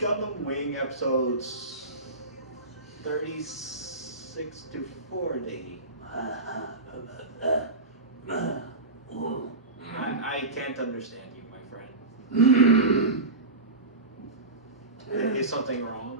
Gundam Wing episodes 36 to 40. I can't understand you, my friend. Is something wrong?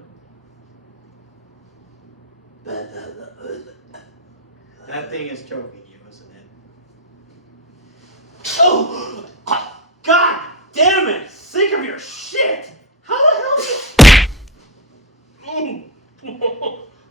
That thing is choking you, isn't it? Oh! God damn it! Sick of your shit! How the hell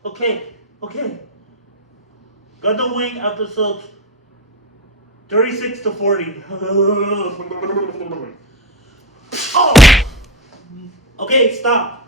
Okay. Gundam Wing episodes 36 to 40. Oh! Okay, stop.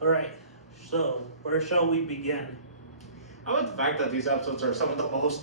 Alright, so where shall we begin? How about the fact that these episodes are some of the most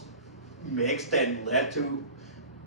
mixed and led to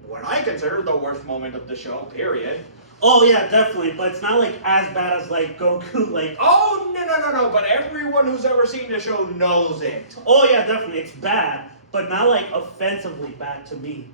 what I consider the worst moment of the show, period. Oh yeah, definitely, but it's not like as bad as like Goku, like... Oh, no, but everyone who's ever seen the show knows it. Oh yeah, definitely, it's bad, but not like offensively bad to me.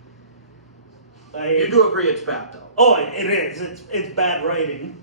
Like, You do agree it's bad, though. Oh, it is. It's bad writing.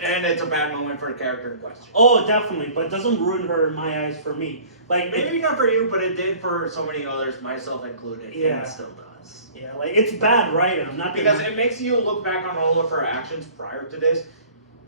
And it's a bad moment for the character in question. Oh, definitely, but it doesn't ruin her in my eyes for me. Like Maybe not for you, but it did for so many others, myself included, Yeah. and it still does. Yeah, like it's bad writing. I'm not Because it makes you look back on all of her actions prior to this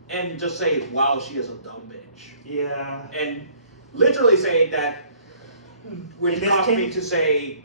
and just say, wow, she is a dumb bitch. Yeah. And literally say that, which caused me to say,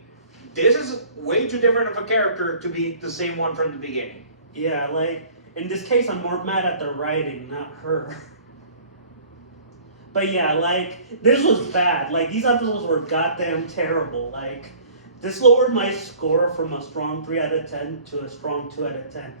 this is way too different of a character to be the same one from the beginning. Yeah, like in this case, I'm more mad at the writing, not her. But yeah, like this was bad. Like these episodes were goddamn terrible. Like this lowered my score from a strong 3 out of 10 to a strong 2 out of 10.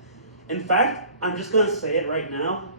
In fact, I'm just gonna say it right now.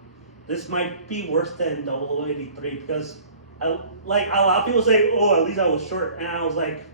This might be worse than 0083 because, like a lot of people say, "Oh, at least I was short," and I was like,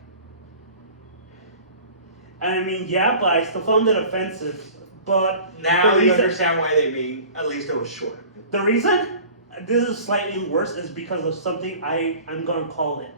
I mean, yeah, but I still found it offensive. But now you understand why they mean at least it was short. The reason this is slightly worse is because of something I'm gonna call it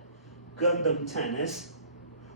Gundam tennis.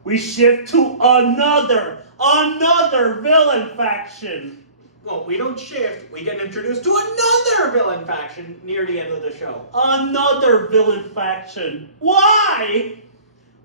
We shift to another villain faction. Well, we don't shift, we get introduced to another villain faction near the end of the show. Another villain faction. Why?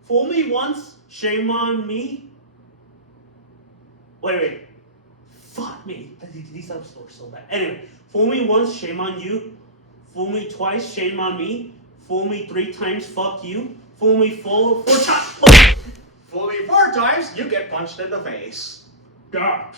Fool me once, shame on me. Wait. Fuck me. These episodes are so bad. Anyway, fool me once, shame on you. Fool me twice, shame on me. Fool me 3 times, fuck you. Fool me 4 times. Fool me 4 times, you get punched in the face. That.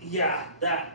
Yeah, that.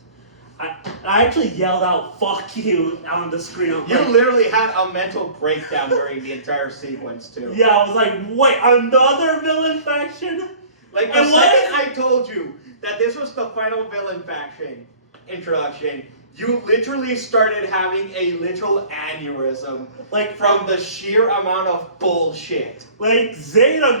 I actually yelled out "fuck you" on the screen. You literally had a mental breakdown during the entire sequence too. Yeah, I was like, wait, another villain faction? Like the second I told you that this was the final villain faction introduction, you literally started having a literal aneurysm. Like from the sheer amount of bullshit. Like Zeta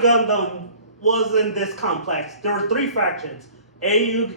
Gundam wasn't this complex. There were 3 factions: Aeug,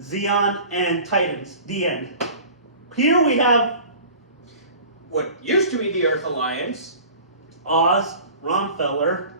Zeon, and Titans. The end. Here we have what used to be the Earth Alliance, Oz, Romfeller,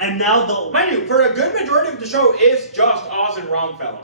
and now the... Mind you, for a good majority of the show is just Oz and Romfeller.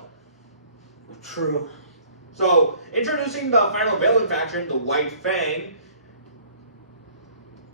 True. So, introducing the final villain faction, the White Fang,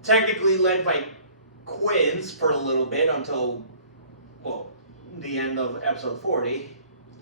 technically led by Quinns for a little bit until, well, the end of episode 40.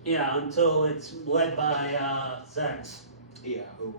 Yeah, until it's led by Zex. Yeah, who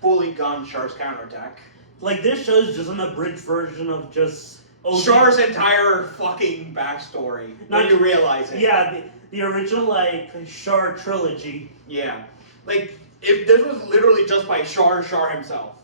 fully gunned Char's counterattack. Like, this show is just an abridged version of just... Char's entire fucking backstory, when you realize it. Yeah, the original, like, Char trilogy. Yeah. Like, if this was literally just by Char himself.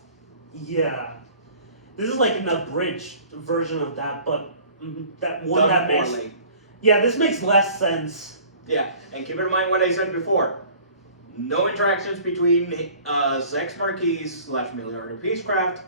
Yeah. This is like an abridged version of that, but that one Done that makes... poorly. Yeah, this makes less sense. Yeah, and keep in mind what I said before. No interactions between Zex Marquise / Milliarder Peacecraft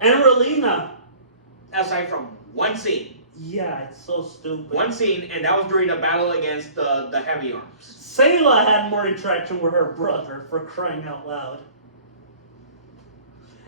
And Relina. Aside from one scene. Yeah, it's so stupid. One scene, and that was during a battle against the Heavy Arms. Sayla had more interaction with her brother, for crying out loud.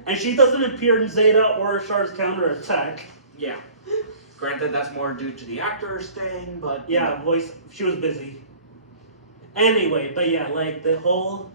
And she doesn't appear in Zeta or Char's counterattack. Yeah. Granted, that's more due to the actors thing, but... Yeah, she was busy. Anyway, but yeah, like the whole...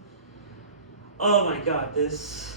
Oh my god, this.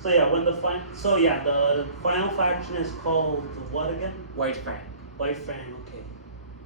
So yeah, the final faction is called what again? White Fang. White Fang. Okay.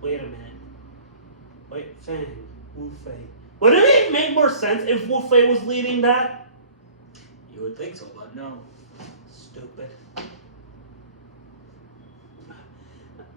Wait a minute. White Fang. Wu Fei. Wouldn't it make more sense if Wu Fei was leading that? You would think so, but no. Stupid.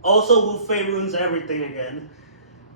Also, Wu Fei ruins everything again.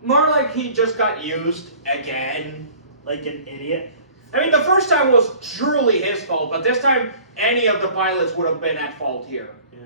More like he just got used again. Like an idiot. I mean, the first time was truly his fault, but this time any of the pilots would have been at fault here. Yeah.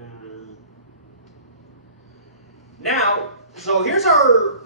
Now, so here's our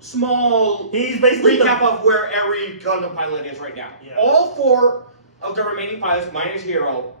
small He's basically recap of where every Gundam pilot is right now. Yeah. All 4 of the remaining pilots, minus Hero,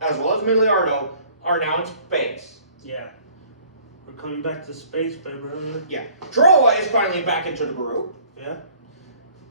as well as Miliardo, are now in space. Yeah. We're coming back to space, baby. Yeah. Troa is finally back into the group. Yeah.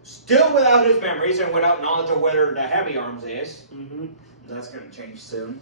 Still without his memories and without knowledge of where the heavy arms is. Mm-hmm. That's gonna change soon.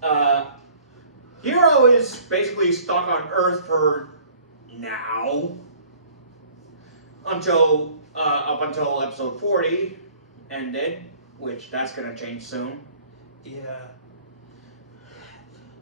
Yeah. Hero is basically stuck on Earth for now. Until up until episode 40 ended, which that's gonna change soon. Yeah.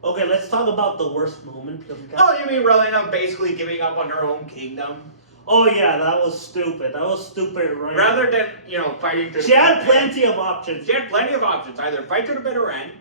Okay, let's talk about the worst moment. Because we got... Oh, you mean Relena basically giving up on her own kingdom? Oh yeah, that was stupid. That was stupid, right? Rather than, fighting to She had plenty of options. She had plenty of options. Either fight to the bitter end,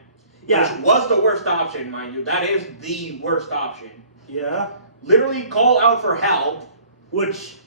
Yeah. which was the worst option, mind you. That is the worst option. Yeah. Literally call out for help, Which...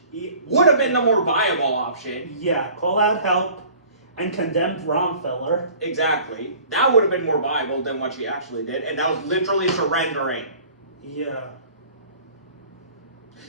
would have been the more viable option. Yeah, call out help and condemn Bromfeller. Exactly. That would have been more viable than what she actually did, and that was literally surrendering. Yeah.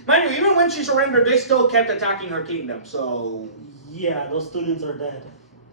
Mind you, even when she surrendered, they still kept attacking her kingdom, so... Yeah, those students are dead.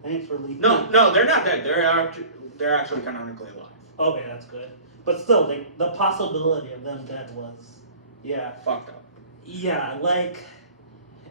Thanks for leaving. No, they're not dead. They're actually canonically alive. Okay, that's good. But still, the possibility of them dead was... Yeah. Fucked up. Yeah, like...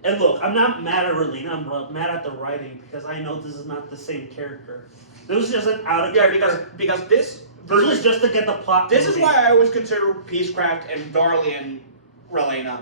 And look, I'm not mad at Relena, I'm mad at the writing, because I know this is not the same character. This was just an out of character. Because this... This was just to get the plot This is moving. why I always consider Peacecraft and Darlie and Relena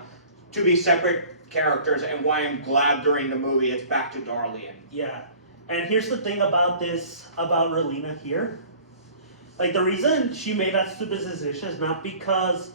to be separate characters, and why I'm glad during the movie it's back to Darlian. Yeah. And here's the thing about Relena here. Like, the reason she made that stupid decision is not because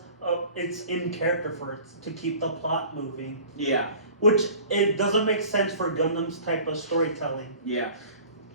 it's in character for it to keep the plot moving. Yeah. Which, it doesn't make sense for Gundam's type of storytelling. Yeah.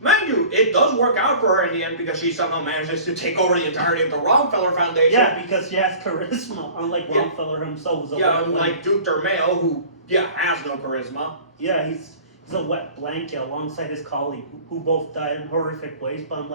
Mind you, it does work out for her in the end because she somehow manages to take over the entirety of the Wrongfeller Foundation. Yeah, because she has charisma, unlike Yeah. Wrongfeller himself, who's a Yeah, wet unlike Duke Dermail, who, has no charisma. Yeah, he's a wet blanket alongside his colleague, who both died in horrific ways, but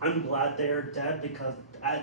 I'm glad they're dead because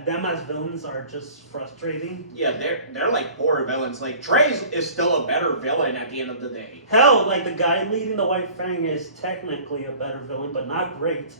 them as villains are just frustrating. Yeah, they're like poor villains. Like, Trey's is still a better villain at the end of the day. Hell, like the guy leading the White Fang is technically a better villain, but not great.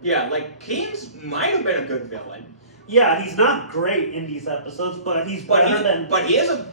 Yeah, like, Keynes might have been a good villain. Yeah, he's not great in these episodes, but he's better than... But he is a...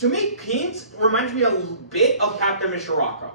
To me, Keynes reminds me a bit of Captain Mishirako.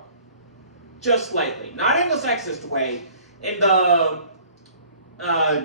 Just slightly. Not in the sexist way, in the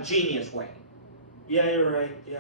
genius way. Yeah, you're right, yeah.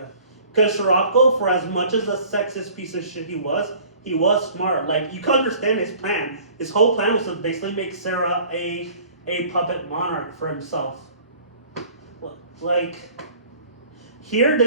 Because Shirako, for as much as a sexist piece of shit he was smart. Like, you can understand his plan. His whole plan was to basically make Sarah a puppet monarch for himself. Like, here, and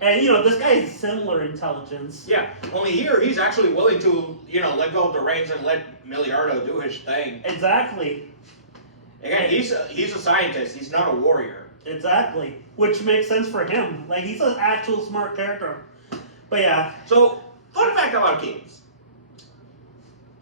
this guy is similar intelligence. Yeah, only here he's actually willing to, let go of the reins and let Miliardo do his thing. Exactly. Again, he's a scientist. He's not a warrior. Exactly. Which makes sense for him. Like, he's an actual smart character. But yeah. So, fun fact about Keynes.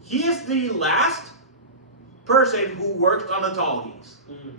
He is the last person who worked on the Tallgeese. Mm.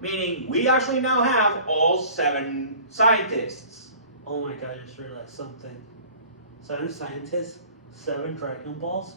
Meaning, we actually now have all 7 scientists. Oh my god, I just realized something. 7 scientists, 7 Dragon Balls.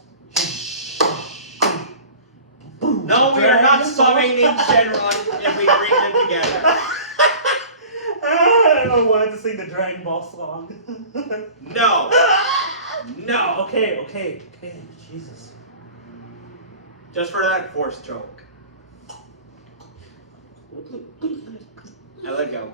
No, we are not summoning Shenron if we bring them together. I wanted to sing the Dragon Ball song. No. No. Okay. Jesus. Just for that force choke. I let go.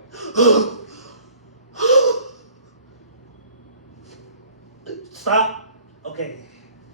Stop. Okay.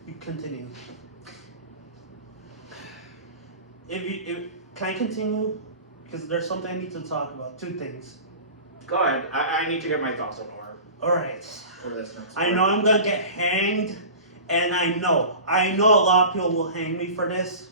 You continue. can I continue? Because there's something I need to talk about. 2 things. Go ahead. I need to get my thoughts in order Alright. for this next I part. know I'm gonna get hanged, and I know a lot of people will hang me for this.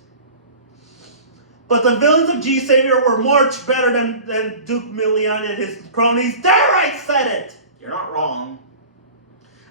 But the villains of G Savior were much better than Duke Million and his cronies. There, I said it! You're not wrong.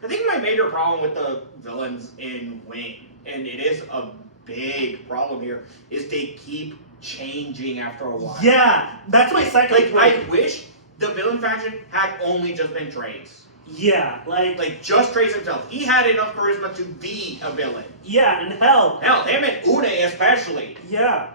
I think my major problem with the villains in Wing, and it is a big problem here, is they keep changing after a while. Yeah, that's my second Like, point. I wish the villain faction had only just been Trace. Yeah, Like, just Trace himself. He had enough charisma to be a villain. yeah, and hell, Him and Une especially. yeah.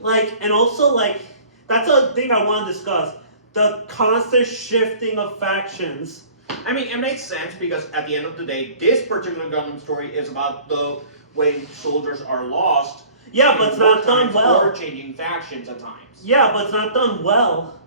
Like, and also, like, that's a thing I want to discuss. The constant shifting of factions. I mean, it makes sense because at the end of the day, this particular Gundam story is about the way soldiers are lost. Yeah, but it's not done well. Or changing factions at times. Yeah, but it's not done well.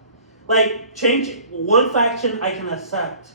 Like, change one faction I can accept.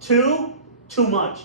2, too much.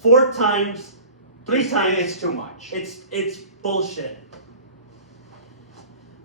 4 times, 3 times, It's too much. it's bullshit.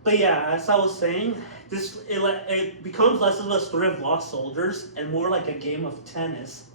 But yeah, as I was saying, it becomes less of a story of lost soldiers and more like a game of tennis.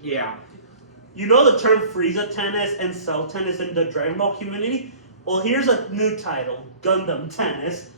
Yeah. You know the term Frieza tennis and Cell tennis in the Dragon Ball community? Well, here's a new title, Gundam tennis.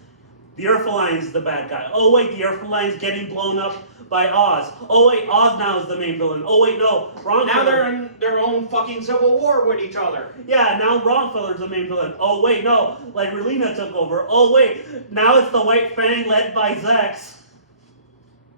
The Earth Alliance is the bad guy. Oh wait, the Earth Alliance getting blown up by Oz. Oh wait, Oz now is the main villain. Oh wait, no, wrong. Now they're in their own fucking civil war with each other. Yeah, now Wrongfeller's the main villain. Oh wait, no, like Relina took over. Oh wait, now it's the White Fang led by Zex.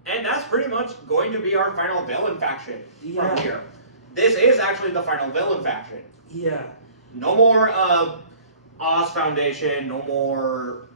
And that's pretty much going to be our final villain faction Yeah. from here. This is actually the final villain faction. Yeah. No more Oz Foundation, no more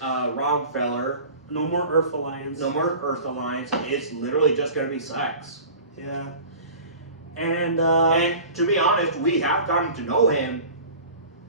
Wrongfeller, No more Earth Alliance. no more Earth Alliance. It's literally just going to be Sex. Yeah. And And to be honest, we have gotten to know him,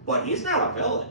but he's not a villain.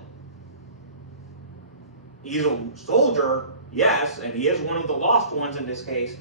He's a soldier, yes, and he is one of the lost ones in this case,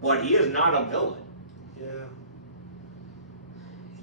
but he is not a villain. yeah.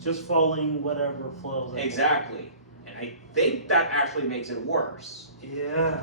Just following whatever flows. Exactly. And I think that actually makes it worse. Yeah.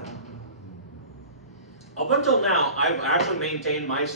Up until now, I've actually maintained my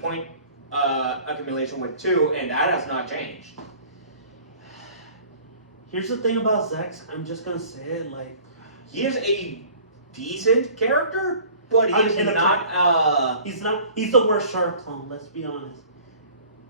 point accumulation with 2, and that has not changed. Here's the thing about Zex. I'm just gonna say it like He is a decent character, but he's not. he's not. He's the worst Shark clone. Let's be honest.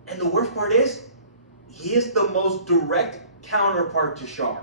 And the worst part is, he is the most direct counterpart to Char.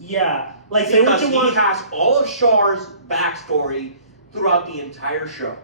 Yeah. Like say what Because you he want. has all of Char's backstory throughout the entire show.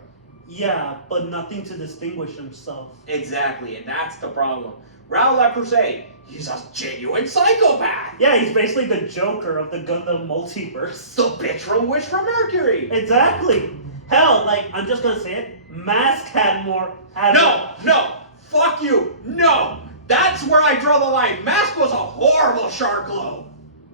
Yeah, but nothing to distinguish himself. Exactly, and that's the problem. Raoul La Crusade, he's a genuine psychopath. Yeah, he's basically the Joker of the Gundam multiverse. The bitch from Wish from Mercury. Exactly. Hell, like I'm just gonna say it. Mask had more. No, fuck you, no. That's where I draw the line. Mask was a horrible Char clone.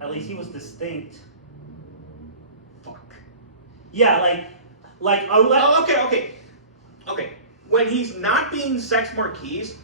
At least he was distinct. Fuck. Yeah, like unless. Oh, okay. When he's not being Sex Marquise,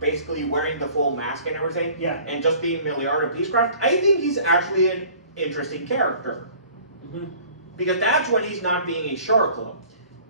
basically wearing the full mask and everything, Yeah. and just being Milliard of Peacecraft, I think he's actually an interesting character. Mhm. Because that's when he's not being a Char clone.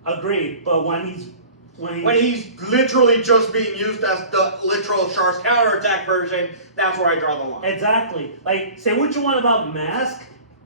Agreed, but when he's When he's literally just being used as the literal Char's counterattack version, that's where I draw the line. exactly, like say what you want about Mask,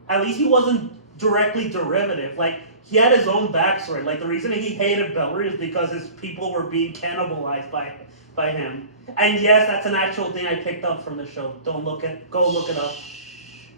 at least he wasn't directly derivative. Like he had his own backstory. Like the reason he hated Bellary is because his people were being cannibalized by him. And yes, that's an actual thing I picked up from the show. Go look it up.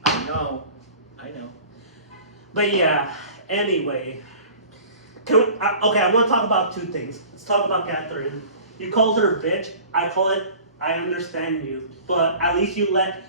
I know. But yeah, anyway. Okay, I want to talk about 2 things. Let's talk about Catherine. You called her a bitch. I call it, I understand you. But at least you let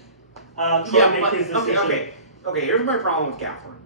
Troy make his decision. Okay, here's my problem with Catherine.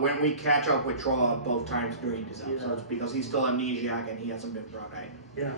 When we catch up with Troy both times during these episodes, because he's still amnesiac and he hasn't been brought in. Yeah.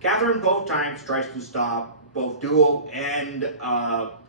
Catherine both times tries to stop both Duo and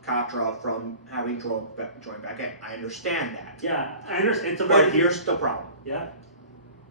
Katra from having Troy join back in. I understand that. Yeah, I understand. It's a very... But here's the problem. Yeah.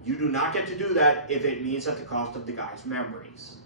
You do not get to do that if it means at the cost of the guy's memories.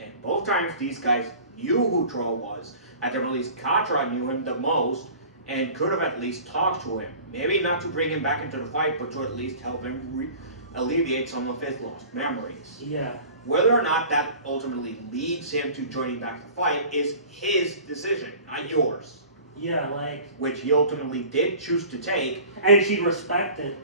And both times these guys knew who Troll was. At the release, Katra knew him the most, and could have at least talked to him. Maybe not to bring him back into the fight, but to at least help him alleviate some of his lost memories. Yeah. Whether or not that ultimately leads him to joining back the fight is his decision, not yours. Yeah, like. Which he ultimately did choose to take. And she respected.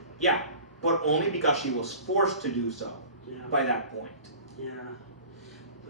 Yeah, but only because she was forced to do so by that point. Yeah.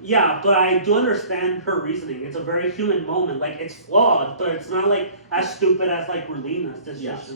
Yeah, but I do understand her reasoning. It's a very human moment. Like, it's flawed, but it's not like as stupid as like Relina's decision. Yes.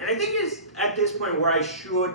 And I think it's at this point where I should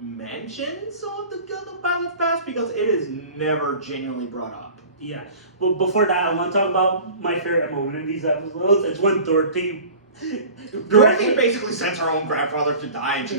mention some of the Gundam Pilot's past because it is never genuinely brought up. Yeah, but before that, I want to talk about my favorite moment in these episodes. It's when Dorothy basically sends her own grandfather to die, and she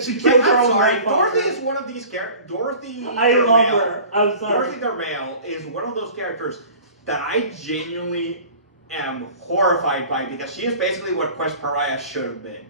she kills her own grandfather. Dorothy is one of these characters. Dorothy. I love her. I'm sorry. Dorothy Darmail is one of those characters that I genuinely am horrified by because she is basically what Quest Pariah should have been.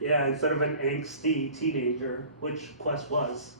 Yeah, instead of an angsty teenager, which Quest was.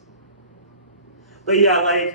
But yeah, like,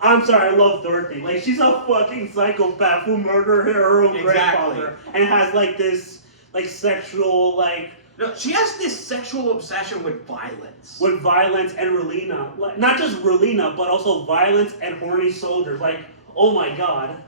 I'm sorry, I love Dorothy. Like, she's a fucking psychopath who murdered her own grandfather and has, like, this, like, sexual, like... No, she has this sexual obsession with violence. With violence and Relina. Like, not just Relina, but also violence and horny soldiers. Like, oh my god.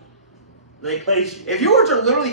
Like if you were to literally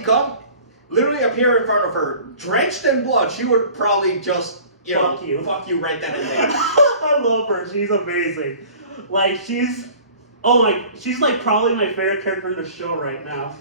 appear in front of her, drenched in blood, she would probably just, fuck you right then and there. I love her. She's amazing. Like, she's like probably my favorite character in the show right now.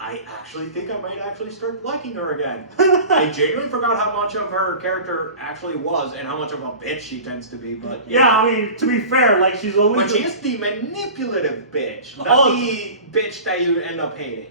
I actually think I might actually start liking her again. I genuinely forgot how much of her character actually was and how much of a bitch she tends to be, but... Yeah, I mean, to be fair, like, she's only... But she is the manipulative bitch, not the bitch that you end up hating.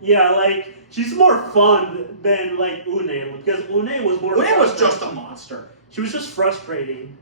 Yeah, like, she's more fun than, like, Une, because Une was more... Une was just a monster. She was just frustrating.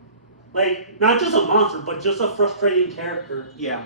Like, not just a monster, but just a frustrating character. Yeah.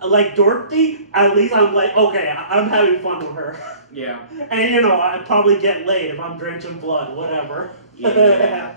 Like, Dorothy, at least I'm like, okay, I'm having fun with her. Yeah. And, I probably get laid if I'm drenched in blood, whatever. Yeah.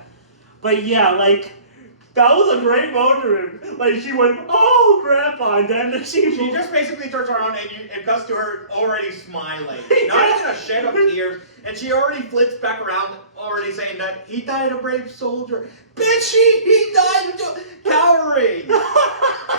But yeah, like, that was a great moment. Like, she went, oh, Grandpa, and then she just basically turns around and it cuts to her already smiling. Not even a shed of tears. And she already flips back around, already saying that he died a brave soldier. Bitch, he died cowering.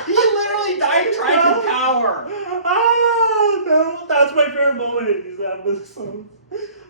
He literally died trying to cower. Ah, no, that's my favorite moment in these episodes.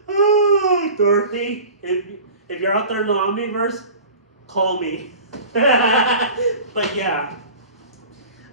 Oh, Dorothy, if you're out there in the Omniverse, call me. But yeah.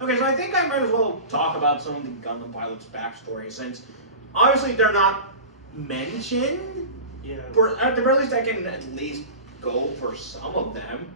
Okay, so I think I might as well talk about some of the Gundam pilots' backstory, since obviously they're not mentioned. Yeah. Or at the very least, I can at least go for some of them.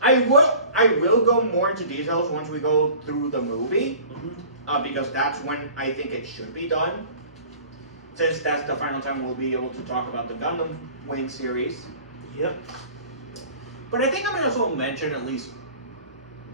I will go more into details once we go through the movie, because that's when I think it should be done. Since that's the final time we'll be able to talk about the Gundam Wing series. Yep. But I think I might as well mention at least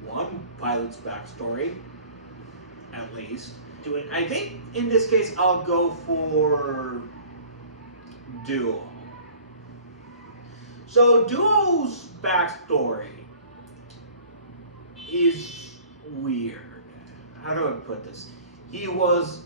one pilot's backstory. At least. Do it. I think in this case I'll go for Duo. So Duo's backstory is weird. How do I put this? He was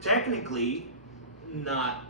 technically not.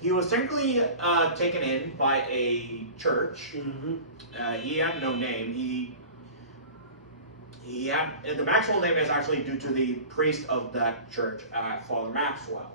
He was technically taken in by a church. He had no name. He had the Maxwell name is actually due to the priest of that church, Father Maxwell.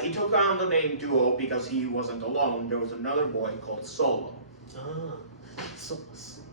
He took on the name Duo because he wasn't alone. There was another boy called Solo.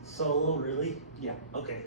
Solo, really? Yeah. Okay.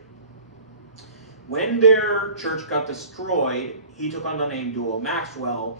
When their church got destroyed, he took on the name Duo Maxwell,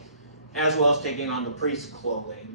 as well as taking on the priest's clothing.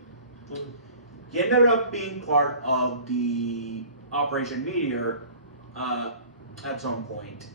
He ended up being part of the Operation Meteor at some point.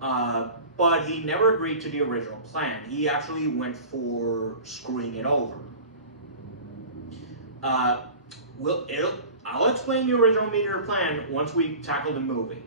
But he never agreed to the original plan. He actually went for screwing it over. I'll explain the original Meteor plan once we tackle the movie.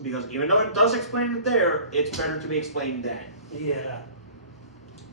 Because even though it does explain it there, it's better to be explained then. Yeah.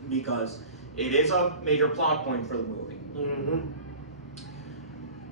Because it is a major plot point for the movie.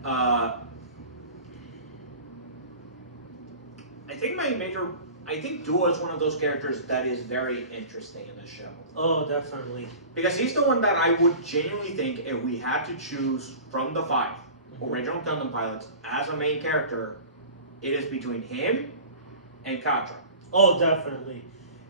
I think my major I think Duo is one of those characters that is very interesting in the show. Oh, definitely. Because he's the one that I would genuinely think if we had to choose from the 5 original Gundam pilots as a main character, it is between him and Katra. Oh, definitely.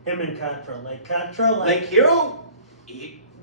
Him and Katra. Like, Katra, like Hero,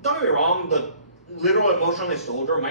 don't get me wrong, the literal emotionless soldier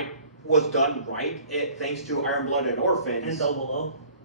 was done right, thanks to Iron Blooded Orphans.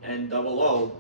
And Double O.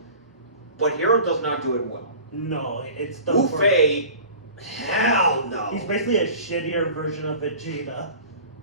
But Hero does not do it well. No, it's the Wu Fei, hell no. He's basically a shittier version of Vegeta.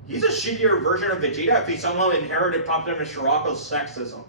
He's a shittier version of Vegeta if he somehow inherited Poptimus Shirako's sexism.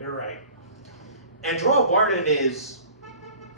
You're right. And Terrell Barton is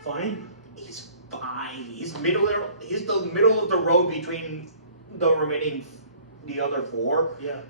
fine. He's fine. He's the middle of the road between the other 4. Yeah.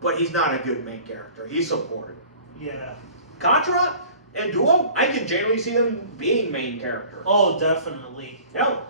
But he's not a good main character. He's supported. Yeah. Contra and Duo, I can generally see them being main characters. Oh, definitely. Hell,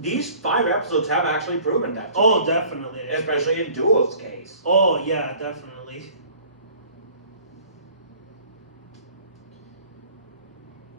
these 5 episodes have actually proven that. Oh, definitely. Especially in Duo's case. Oh, yeah, definitely.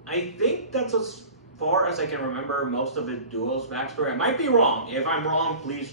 I think that's as far as I can remember most of Duo's backstory. I might be wrong. If I'm wrong, please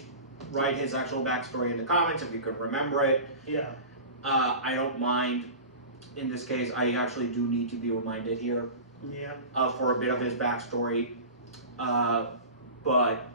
write his actual backstory in the comments if you could remember it. Yeah. I don't mind. In this case, I actually do need to be reminded here. Yeah. For a bit of his backstory. But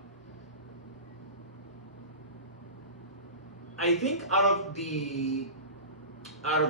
I think out of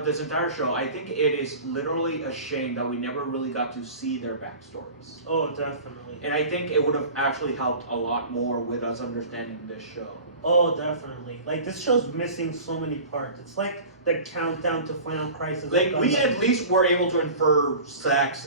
this entire show, I think it is literally a shame that we never really got to see their backstories. Oh, definitely. And I think it would have actually helped a lot more with us understanding this show. Oh, definitely. Like, this show's missing so many parts. It's like the countdown to Final Crisis. Like, we at least were able to infer Sex's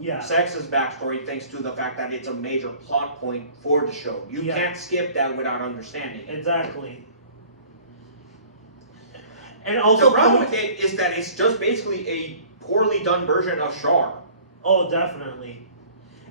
backstory thanks to the fact that it's a major plot point for the show. You can't skip that without understanding it. Exactly. And also, the problem with it is that it's just basically a poorly done version of Char. Oh, definitely.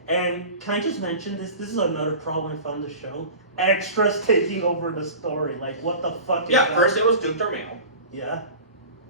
And can I just mention this? This is another problem I found in the show. Extras taking over the story. Like, what the fuck is that? First it was Duke Dormail. Yeah.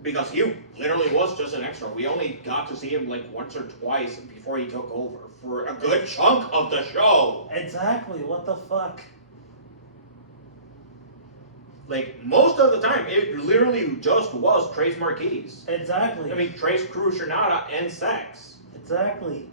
Because he literally was just an extra. We only got to see him like once or twice before he took over for a good chunk of the show. Exactly. What the fuck? Like, most of the time, it literally just was Trace Marquise. Exactly. I mean, Trace Cruz Shernada and Sex. Exactly.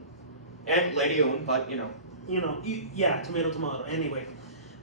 And Lady Un, but yeah, tomato. Anyway.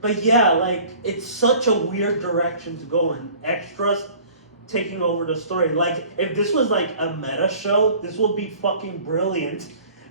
But yeah, like, it's such a weird direction to go in. Extras taking over the story. Like, if this was like a meta show, this would be fucking brilliant.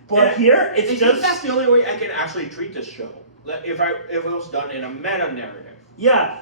But here, it's I just... think that's the only way I can actually treat this show. If it was done in a meta narrative. Yeah.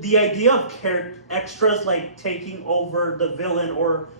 The idea of extras like taking over the villain or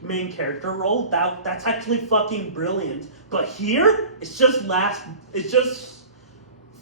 main character role, that's actually fucking brilliant. But here, it just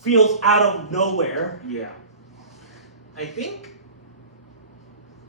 feels out of nowhere. Yeah. I think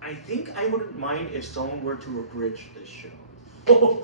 I wouldn't mind if someone were to abridge this show.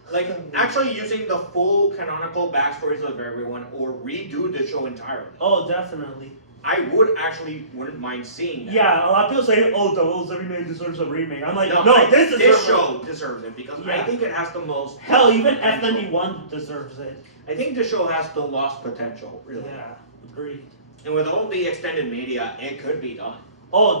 Like, actually using the full canonical backstories of everyone or redo the show entirely. Oh, definitely. I wouldn't mind seeing that. Yeah, a lot of people say, oh, Devil's Every Man deserves a remake. I'm like, no, this show deserves it because I think it has the most... Hell, even F91 deserves it. I think this show has the lost potential, really. Yeah, agreed. And with all the extended media, it could be done. Oh,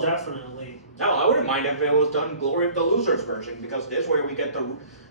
definitely. No, I wouldn't mind if it was done Glory of the Losers version because this way we get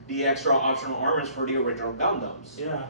the extra optional armors for the original Gundams. Yeah.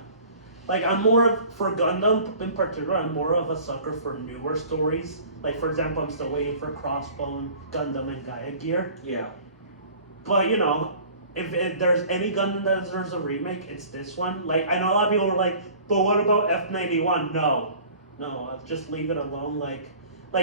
Like, for Gundam in particular, I'm more of a sucker for newer stories. Like, for example, I'm still waiting for Crossbone, Gundam, and Gaia Gear. Yeah. But, if there's any Gundam that deserves a remake, it's this one. Like, I know a lot of people were like, but what about F91? No, just leave it alone. Like,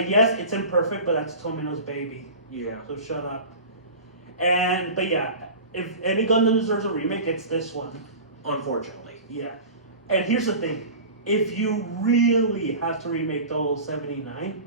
yes, it's imperfect, but that's Tomino's baby. Yeah. So shut up. But yeah, if any Gundam deserves a remake, it's this one. Unfortunately. Yeah. And here's the thing. If you really have to remake 0079,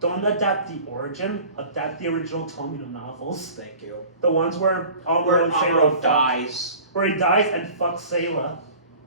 don't adapt the origin, adapt the original Tomino novels. Thank you. The ones where Amuro dies. Where he dies and fucks Sayla.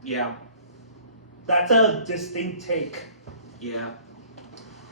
Yeah. That's a distinct take. Yeah.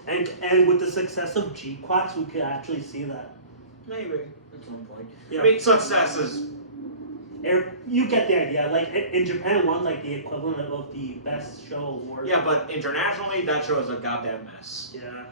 And with the success of G-Quacks, we could actually see that. Maybe, at some point. Yeah. I mean, success is You get the idea. Like in Japan, won like the equivalent of the best show award. Yeah, but internationally, that show is a goddamn mess. Yeah.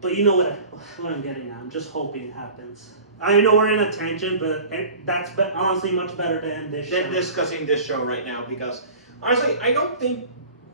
But you know what I'm getting at. I'm just hoping it happens. I know we're in a tangent, but that's honestly much better than this show. Than discussing this show right now, because honestly, I don't think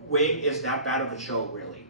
Wing is that bad of a show, really.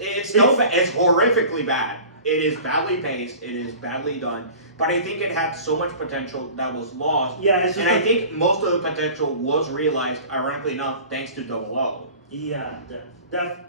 It's horrifically bad. It is badly paced. It is badly done. But I think it had so much potential that was lost. Yeah, it's just and I think most of the potential was realized, ironically enough, thanks to Double O. Yeah,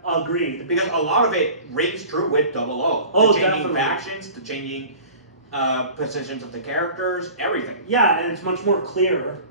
agreed. Because a lot of it rings true with Double O. Oh, the changing definitely. factions, the changing positions of the characters, everything. Yeah, and it's much more clear.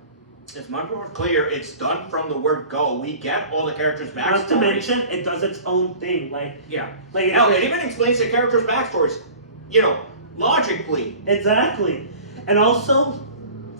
It's much more clear. It's done from the word go. We get all the characters' backstories. Not to mention, it does its own thing. Hell, it even explains the characters' backstories. Logically. Exactly, and also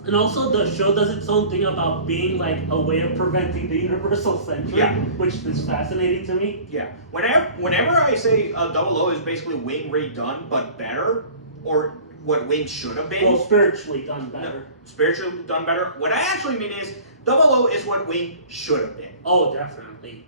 the show does its own thing about being like a way of preventing the universal censure, which is fascinating to me. Yeah. Whenever I say Double O is basically Wing redone but better, or what Wing should have been. Well, spiritually done better. No, spiritually done better. What I actually mean is Double O is what Wing should have been. Oh, definitely.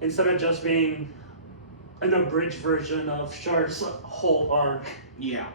Instead of just being an abridged version of Shar's whole arc. Yeah.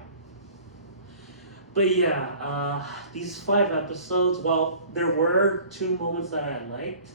But yeah, these 5 episodes, well, there were 2 moments that I liked.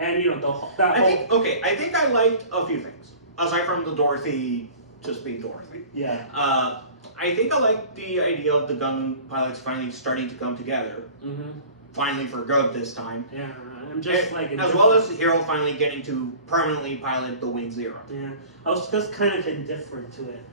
And I think I liked a few things. Aside from the Dorothy just being Dorothy. Yeah. I think I liked the idea of the Gundam pilots finally starting to come together. Mm-hmm. Finally for good this time. Yeah, I'm just as well as Hero finally getting to permanently pilot the Wing Zero. Yeah, I was just kind of indifferent to it.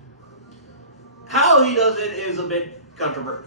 How he does it is a bit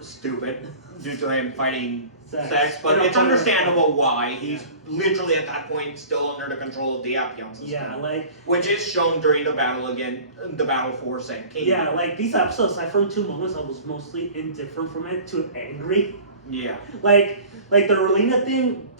stupid due to him fighting sex, but it's understandable why. He's literally at that point still under the control of the Apion system. Yeah, which is shown during the battle the battle for Saint King. Yeah, these episodes, aside from 2 moments, I was mostly indifferent from it to angry. Yeah. Like the Relina thing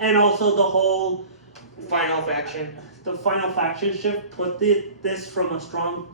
and also the whole final faction. The final faction shift put this from a strong,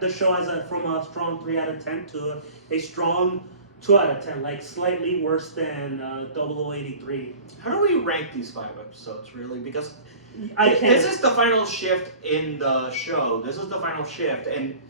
the show from a strong 3 out of 10 to a strong 2 out of 10, like slightly worse than 0083. How do we rank these 5 episodes, really? Because this is the final shift in the show. This is the final shift, and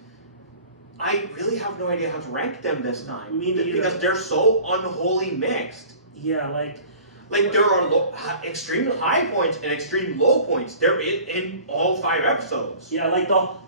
I really have no idea how to rank them this time. Me neither. Because they're so unholy mixed. Yeah, like there are extreme high points and extreme low points. They're in all 5 episodes. Yeah,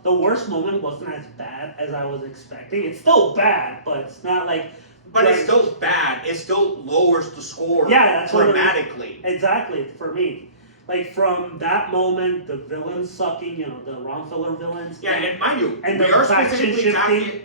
the worst moment wasn't as bad as I was expecting. It's still bad, but it's not like. But it's still bad. It still lowers the score. Yeah, that's dramatically. Exactly for me. Like from that moment, the villains sucking, the wrong-filler villains. Yeah, and mind you, and we the are faction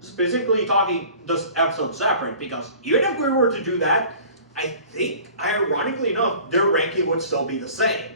specifically talking this episode separate, because even if we were to do that, I think, ironically enough, their ranking would still be the same.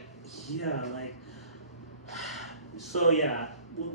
Yeah, so yeah,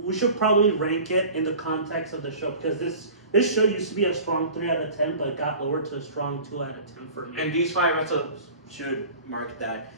we should probably rank it in the context of the show, because this show used to be a strong 3 out of 10, but it got lowered to a strong 2 out of 10 for me. And these 5 episodes should mark that.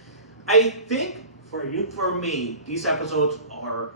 I think for you, for me, these episodes are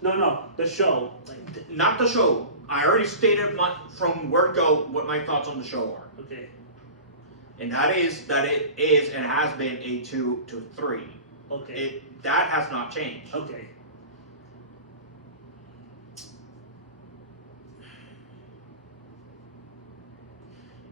No, the show. Not the show. I already stated from word go what my thoughts on the show are. Okay. And that is that it is and has been a 2 to 3. Okay. That has not changed. Okay.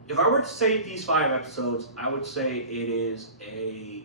If I were to say these 5 episodes, I would say it is a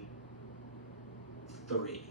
3.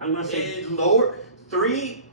I'm gonna say it's lower 3,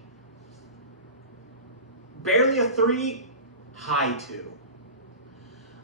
barely a 3, high 2.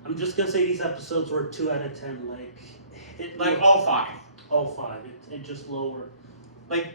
I'm just gonna say these episodes were 2 out of 10. All 5. All 5. It just lowered.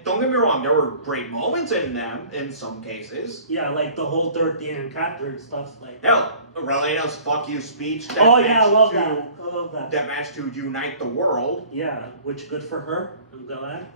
Don't get me wrong, there were great moments in them in some cases. Yeah, the whole Dorothy and Catherine stuff. Hell, Relena's "fuck you" speech. I love that. I love that. That managed to unite the world. Yeah, which good for her. I'm glad.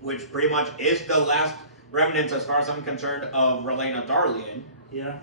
Which pretty much is the last remnants, as far as I'm concerned, of Relena Darlian. Yeah.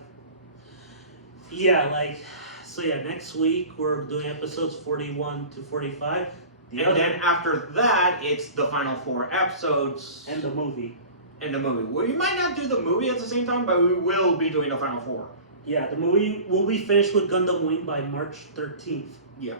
Yeah, so yeah, next week we're doing episodes 41 to 45. Then after that, it's the final 4 episodes. And the movie. We might not do the movie at the same time, but we will be doing the final 4. Yeah, the movie will be finished with Gundam Wing by March 13th. Yeah.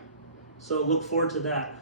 So look forward to that.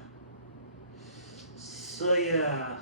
So yeah.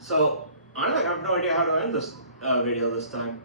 So honestly, I have no idea how to end this video this time.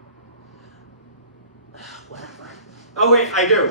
Whatever. Oh wait, I do.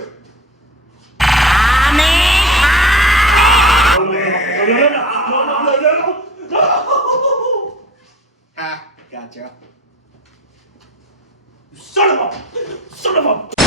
No! Ha! Gotcha. Son of a